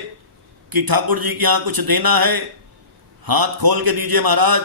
कि ठाकुर जी के यहाँ कुछ देना है, हाथ खोल के दीजिए महाराज,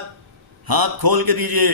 हाथ खोल के दीजिए,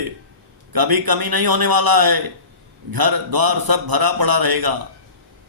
कभी कमी नहीं होने वाला है, घर द्वार सब भरा पड़ा रहेगा।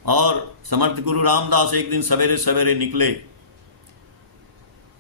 और समर्थ गुरु रामदास एक दिन सवेरे सवेरे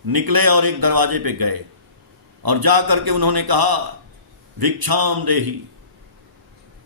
निकले और एक दरवाजे पे गए और जा करके उन्होंने कहा भिक्षाम देहि।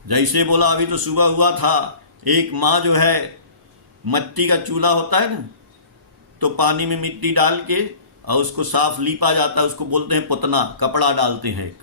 जैसे बोला अभी तो सुबह हुआ था, एक माँ जो है मिट्टी का चूल्हा होता है ना, तो पानी में मिट्टी डाल के और उसको साफ लीपा जाता है, उसको बोलते हैं पुतना, कपड़ा डालते हैं एक,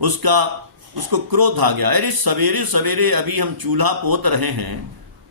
उसको क्रोध आ गया, अरे सवेरे सवेरे अभी हम चूल्हा पोत रहे हैं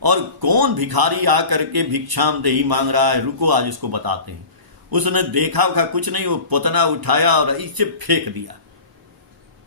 और कौन भिखारी आ करके भिक्षाम देही मांग रहा है, रुको आज इसको बताते हैं। उसने देखा उखा कुछ नहीं, वो पुतना उठाया और इसे फेंक दिया,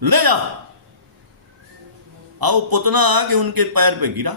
ले जा। और पुतना आके उनके पैर पे गिरा,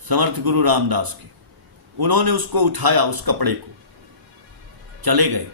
समर्थ गुरु रामदास के। उन्होंने उसको उठाया, उस कपड़े को, चले गए।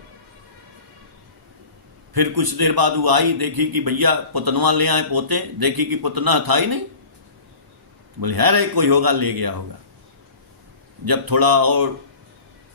फिर कुछ देर बाद वो आई, देखी कि भैया पुतनवा ले आए पोते, देखी कि पुतना था ही नहीं, बोले है कोई होगा ले गया होगा। जब थोड़ा और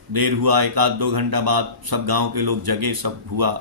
देर हुआ, एक आध 2 घंटा बाद सब गांव के लोग जगे, सब हुआ,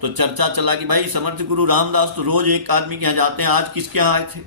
तो चर्चा चला कि भाई समर्थ गुरु रामदास तो रोज एक आदमी के यहाँ जाते हैं, आज किसके यहाँ आए थे?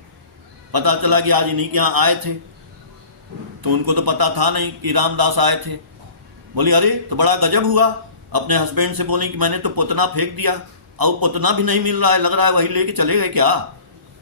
पता चला कि आज इन्हीं के यहाँ आए थे। तो उनको तो पता था नहीं कि रामदास आए थे। बोली अरे तो बड़ा गजब हुआ। अपने हस्बैंड से बोली कि मैंने तो पुतना फेंक दिया और पुतना भी नहीं मिल रहा है, लग रहा है वही लेके चले गए क्या?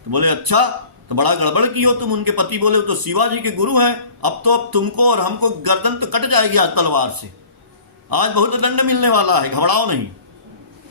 तो बोले अच्छा, तो बड़ा गड़बड़ की हो तुम। उनके पति बोले तो शिवाजी के गुरु हैं, अब तुमको और हमको गर्दन तो कट जाएगी आज तलवार से, आज बहुत दंड मिलने वाला है, घबराओ नहीं।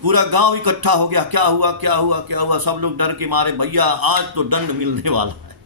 पूरा गांव इकट्ठा हो गया, क्या हुआ क्या हुआ क्या हुआ? सब लोग डर के मारे, भैया आज तो दंड मिलने वाला है,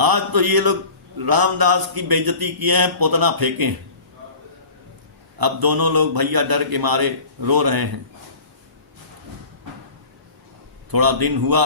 आज तो ये लोग रामदास की बेइज्जती किए हैं, पुतना फेंके हैं। अब दोनों लोग भैया डर के मारे रो रहे हैं। थोड़ा दिन हुआ,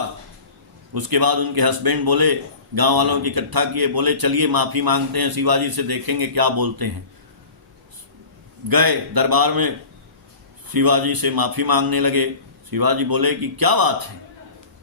उसके बाद उनके हस्बैंड बोले, गांव वालों की इकट्ठा किए, बोले चलिए माफी मांगते हैं शिवाजी से, देखेंगे क्या बोलते हैं। गए दरबार में, शिवाजी से माफी मांगने लगे। शिवाजी बोले कि क्या बात है?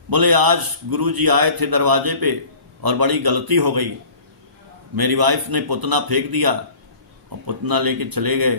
बोले आज गुरुजी आए थे दरवाजे पे और बड़ी गलती हो गई, मेरी वाइफ ने पुतना फेंक दिया और पुतना लेके चले गए।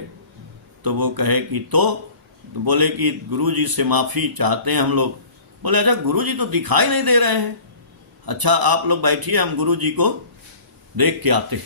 तो वो कहे कि तो बोले कि गुरुजी से माफी चाहते हैं हम लोग। बोले अच्छा गुरुजी तो दिखाई नहीं दे रहे हैं, अच्छा आप लोग बैठिए, हम गुरुजी को देख के आते।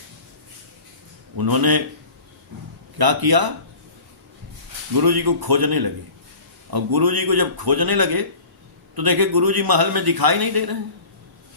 उन्होंने क्या किया, गुरुजी को खोजने लगे। और गुरुजी को जब खोजने लगे तो देखे गुरुजी महल में दिखाई नहीं दे रहे हैं।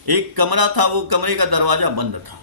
एक कमरा था, वो कमरे का दरवाजा बंद था।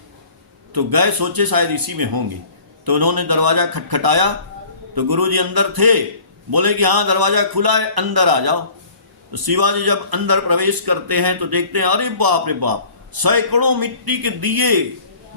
तो गए, सोचे शायद इसी में होंगे, तो उन्होंने दरवाजा खटखटाया तो गुरुजी अंदर थे। बोले कि हाँ दरवाजा खुला है, अंदर आ जाओ। तो शिवाजी जब अंदर प्रवेश करते हैं तो देखते हैं अरे बाप रे बाप, सैकड़ों मिट्टी के दिए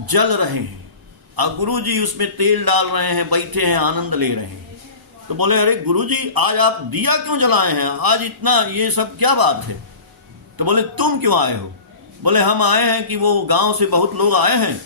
जल रहे हैं और गुरुजी उसमें तेल डाल रहे हैं, बैठे हैं, आनंद ले रहे हैं। तो बोले अरे गुरुजी आज आप दिया क्यों जलाए हैं, आज इतना ये सब क्या बात है? तो बोले तुम क्यों आए हो? बोले हम आए हैं कि वो गांव से बहुत लोग आए हैं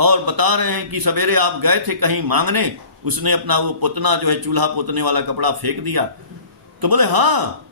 और बता रहे हैं कि सवेरे आप गए थे कहीं मांगने, उसने अपना वो पुतना जो है चूल्हा पोतने वाला कपड़ा फेंक दिया। तो बोले हाँ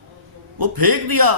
वो फेंक दिया,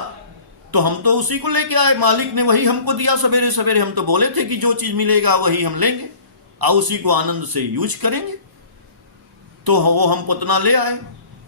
तो हम तो उसी को लेके आए, मालिक ने वही हमको दिया सवेरे सवेरे, हम तो बोले थे कि जो चीज मिलेगा वही हम लेंगे और उसी को आनंद से यूज करेंगे। तो वो हम पुतना ले आए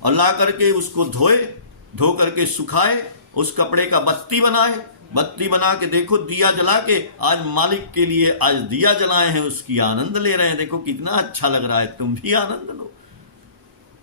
और ला करके उसको धो करके सुखाए, उस कपड़े का बत्ती बनाए, बत्ती बना के देखो दिया जला के आज मालिक के लिए आज दिया जलाए हैं, उसकी आनंद ले रहे हैं। देखो कितना अच्छा लग रहा है, तुम भी आनंद लो।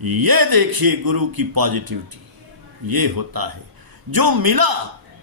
ये देखिए गुरु की पॉजिटिविटी, ये होता है। जो मिला,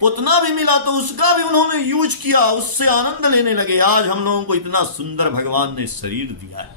पुतना भी मिला तो उसका भी उन्होंने यूज किया, उससे आनंद लेने लगे। आज हम लोगों को इतना सुंदर भगवान ने शरीर दिया है,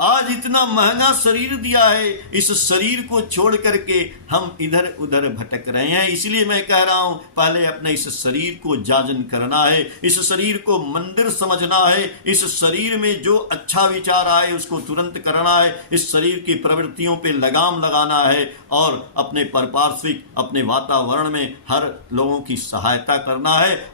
आज इतना महंगा शरीर दिया है, इस शरीर को छोड़ करके हम इधर उधर भटक रहे हैं। इसलिए मैं कह रहा हूं पहले अपने इस शरीर को जाजन करना है, इस शरीर को मंदिर समझना है, इस शरीर में जो अच्छा विचार आए उसको तुरंत करना है, इस शरीर की प्रवृत्तियों पे लगाम लगाना है और अपने परपार्श्विक अपने वातावरण में हर लोगों की सहायता करना है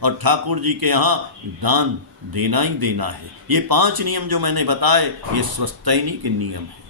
और ठाकुर जी के यहाँ दान देना ही देना है। ये 5 नियम जो मैंने बताए ये स्वस्थैनी के नियम है,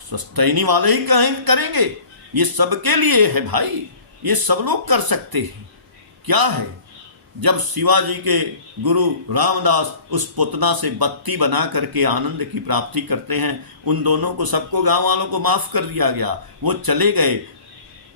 स्वस्थैनी वाले ही करेंगे, ये सबके लिए है भाई, ये सब लोग कर सकते हैं। क्या है जब शिवाजी के गुरु रामदास उस पुतना से बत्ती बना करके आनंद की प्राप्ति करते हैं, उन दोनों को, सबको, गांव वालों को माफ कर दिया गया, वो चले गए।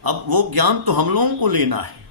अब वो ज्ञान तो हम लोगों को लेना है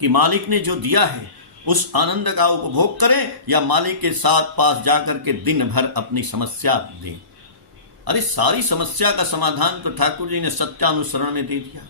कि मालिक ने जो दिया है उस आनंद का उपभोग करें या मालिक के साथ पास जाकर के दिन भर अपनी समस्या दें। अरे सारी समस्या का समाधान तो ठाकुर जी ने सत्यानुसरण में दे दिया।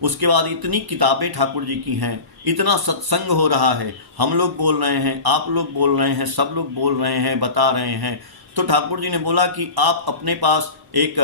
उसके बाद इतनी किताबें ठाकुर जी की हैं, इतना सत्संग हो रहा है, हम लोग बोल रहे हैं, आप लोग बोल रहे हैं, सब लोग बोल रहे हैं, बता रहे हैं। तो ठाकुर जी ने बोला कि आप अपने पास एक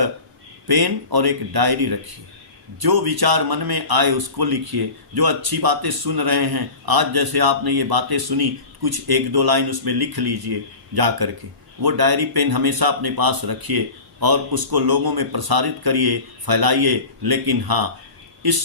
पेन और एक डायरी रखिए, जो विचार मन में आए उसको लिखिए, जो अच्छी बातें सुन रहे हैं, आज जैसे आपने ये बातें सुनी, कुछ 1-2 लाइन उसमें लिख लीजिए जा करके। वो डायरी पेन हमेशा अपने पास रखिए और उसको लोगों में प्रसारित करिए, फैलाइए। लेकिन हाँ, इस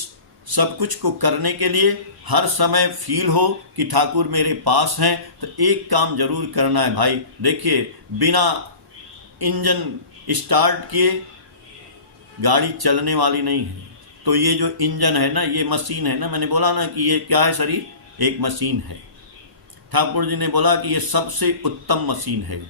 सब कुछ को करने के लिए हर समय फील हो कि ठाकुर मेरे पास हैं, तो एक काम जरूर करना है भाई। देखिए, बिना इंजन स्टार्ट किए गाड़ी चलने वाली नहीं है। तो ये जो इंजन है ना, ये मशीन है ना, मैंने बोला ना कि ये क्या है, शरीर एक मशीन है। ठाकुर जी ने बोला कि ये सबसे उत्तम मशीन है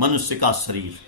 मनुष्य का शरीर।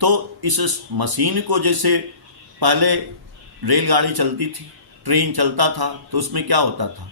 तो इस मशीन को, जैसे पहले रेलगाड़ी चलती थी, ट्रेन चलता था, तो उसमें क्या होता था,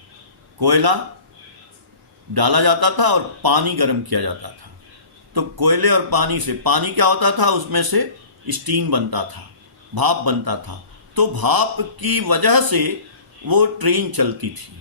कोयला डाला जाता था और पानी गर्म किया जाता था। तो कोयले और पानी से, पानी क्या होता था, उसमें से स्टीम बनता था, भाप बनता था। तो भाप की वजह से वो ट्रेन चलती थी।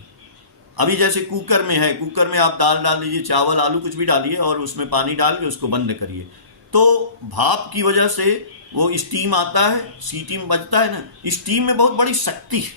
अभी जैसे कुकर में है, कुकर में आप दाल डाल दीजिए, चावल, आलू, कुछ भी डालिए और उसमें पानी डाल के उसको बंद करिए, तो भाप की वजह से वो स्टीम आता है, सीटी में बजता है ना। स्टीम में बहुत बड़ी शक्ति है,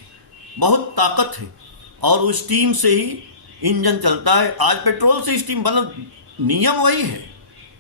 बहुत ताकत है, और उस स्टीम से ही इंजन चलता है। आज पेट्रोल से स्टीम, मतलब नियम वही है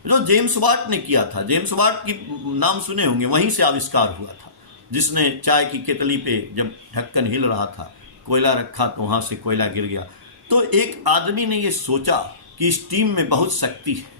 जो जेम्स वाट ने किया था। जेम्स वाट की नाम सुने होंगे, वहीं से आविष्कार हुआ था, जिसने चाय की केतली पे जब ढक्कन हिल रहा था, कोयला रखा तो वहां से कोयला गिर गया। तो एक आदमी ने ये सोचा कि स्टीम में बहुत शक्ति है,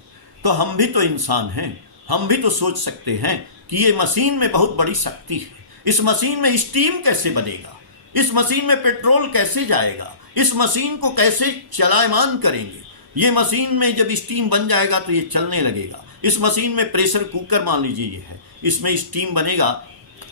तो हम भी तो इंसान हैं, हम भी तो सोच सकते हैं कि ये मशीन में बहुत बड़ी शक्ति है। इस मशीन में स्टीम कैसे बनेगा, इस मशीन में पेट्रोल कैसे जाएगा, इस मशीन को कैसे चलायमान करेंगे। ये मशीन में जब स्टीम बन जाएगा तो ये चलने लगेगा। इस मशीन में प्रेशर कुकर मान लीजिए ये है, इसमें स्टीम बनेगा,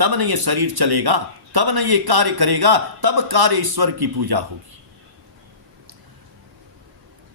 तब न ये शरीर चलेगा, तब न ये कार्य करेगा, तब कार्य ईश्वर की पूजा होगी।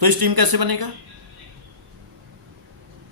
तो स्टीम कैसे बनेगा,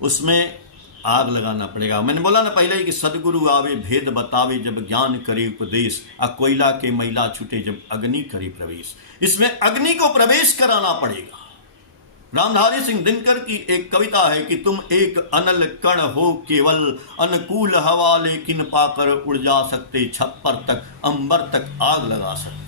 उसमें आग लगाना पड़ेगा। मैंने बोला ना पहले ही कि सदगुरु आवे भेद बतावे, जब ज्ञान करे उपदेश, कोयला के मैला छूटे जब अग्नि करे प्रवेश। इसमें अग्नि को प्रवेश कराना पड़ेगा। रामधारी सिंह दिनकर की एक कविता है कि तुम एक अनल कण हो केवल, अनुकूल हवा लेकिन पाकर उड़ जा सकते, छप्पर तक अंबर तक आग लगा सकते।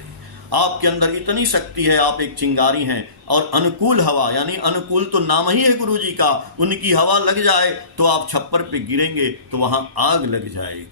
आपके अंदर इतनी शक्ति है, आप एक चिंगारी हैं, और अनुकूल हवा, यानी अनुकूल तो नाम ही है गुरु जी का, उनकी हवा लग जाए तो आप छप्पर पे गिरेंगे तो वहां आग लग जाएगी।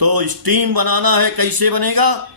तो स्टीम बनाना है, कैसे बनेगा,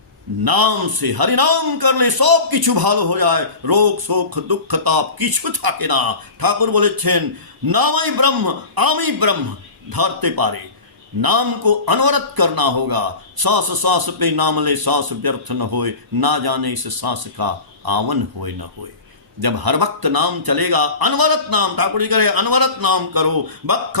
नाम से। हरि नाम करने सब किछु भालो हो जाए, रोग शोक दुख ताप किछु थाके ना। ठाकुर बोले छेन, नामई ब्रह्म आमी ब्रह्म धरते पारे। नाम को अनवरत करना होगा, सांस सांस पे नाम ले, सांस व्यर्थ न होए, ना जाने इस सांस का आवन होए न होए। जब हर वक्त नाम चलेगा, अनवरत नाम, ठाकुर जी करे अनवरत नाम करो, बख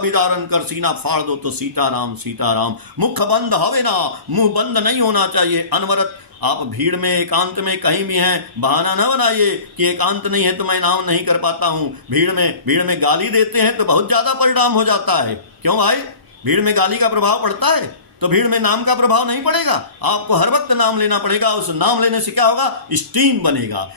विदारण कर सीना फाड़ दो तो सीताराम सीताराम। मुख बंद हवे ना, मुंह बंद नहीं होना चाहिए, अनवरत। आप भीड़ में एकांत में कहीं भी हैं, बहाना न बनाइए कि एकांत नहीं है तो मैं नाम नहीं कर पाता हूं। भीड़ में गाली देते हैं तो बहुत ज्यादा परिणाम हो जाता है। क्यों भाई, भीड़ में गाली का प्रभाव पड़ता है तो भीड़ में नाम का प्रभाव नहीं पड़ेगा। आपको हर वक्त नाम लेना पड़ेगा। उस नाम लेने से क्या होगा, स्टीम बनेगा।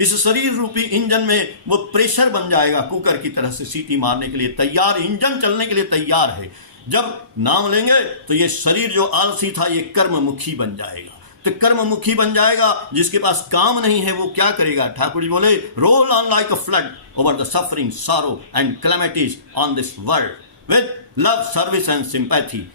इस शरीर रूपी इंजन में वो प्रेशर बन जाएगा, कुकर की तरह से सीटी मारने के लिए तैयार, इंजन चलने के लिए तैयार है। जब नाम लेंगे तो ये शरीर जो आलसी था ये कर्ममुखी बन जाएगा। तो कर्ममुखी बन जाएगा। जिसके पास काम नहीं है वो क्या करेगा, ठाकुर जी बोले, roll on like a flood over the suffering sorrow and calamities on this world with love service and sympathy.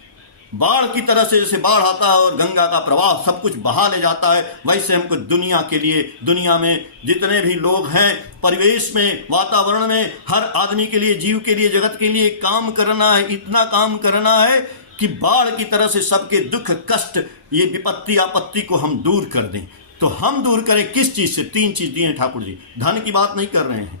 बाढ़ की तरह से जैसे बाढ़ आता है और गंगा का प्रवाह सब कुछ बहा ले जाता है, वैसे हमको दुनिया के लिए, दुनिया में जितने भी लोग हैं, परिवेश में, वातावरण में, हर आदमी के लिए, जीव के लिए, जगत के लिए काम करना है। इतना काम करना है कि बाढ़ की तरह से सबके दुख कष्ट, ये विपत्ति आपत्ति को हम दूर कर दें। तो हम दूर करें किस चीज से? 3 चीज दी हैं ठाकुर जी, धन की बात नहीं कर रहे हैं।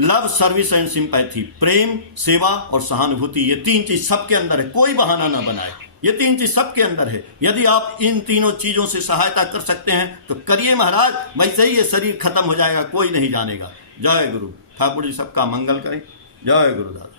लव, सर्विस एंड सिंपैथी, प्रेम, सेवा और सहानुभूति, ये 3 चीज सबके अंदर है, कोई बहाना ना बनाए। ये 3 चीज सबके अंदर है। यदि आप इन तीनों चीजों से सहायता कर सकते हैं तो करिए महाराज, वैसे ही ये शरीर खत्म हो जाएगा, कोई नहीं जानेगा। जय गुरु। ठाकुर जी सबका मंगल करें। जय गुरुदास।